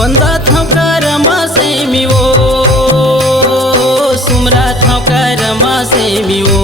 बंदा था करमा से मिवो सुमरा था करमा से मिवो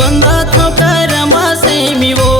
बंदा था करमा से मिवो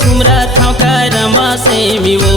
सुमरा था करमा से मिवो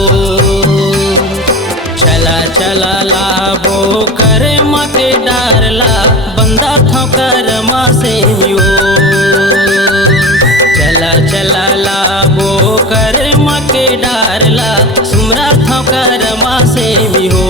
चला चला लाबो करमा के डारला बंदा था करमा से मिवो चला चला लाबो करमा के डारला सुमरा था करमा से मिहो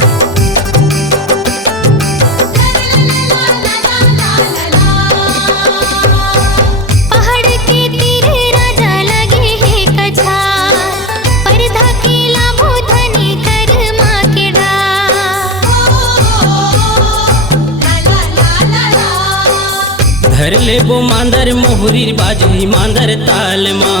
धर लेबो मांदर मोहरी बाजी मांदर ताल माँ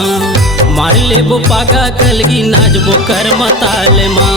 मार लेबो पाका कलगी नाचबो कर्म ताल माँ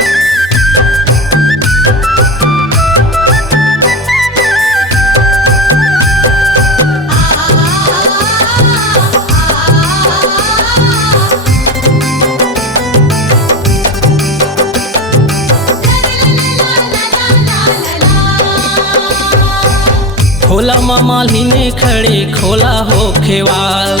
खोला मामा लीने खड़े खोला हो खेवाल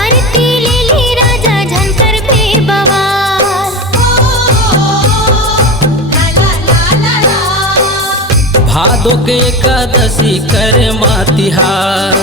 आरती ले ली राजा झनकर पे बवाल भादो के एकादशी कर मातिहार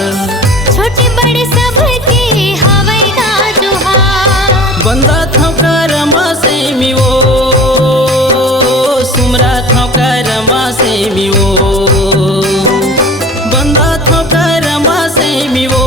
छोटे बड़े सब के हवै का जोहार बंदा था करमा से मिवो सुमरा था करमा से मिवो बंदा था करमा से मिवो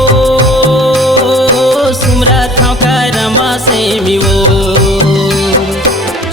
सुमरा था करमा से मिवो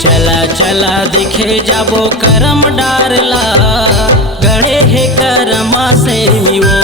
चला चला देखे जाबो करम डारला गड़े है करमा से मिवो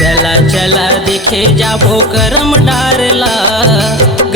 चला चला देखे जाबो करम डारला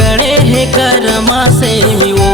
गड़े है करमा से मिवो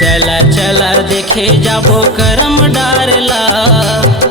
चला चला देखे जाबो करम डारला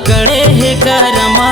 गड़े है करमा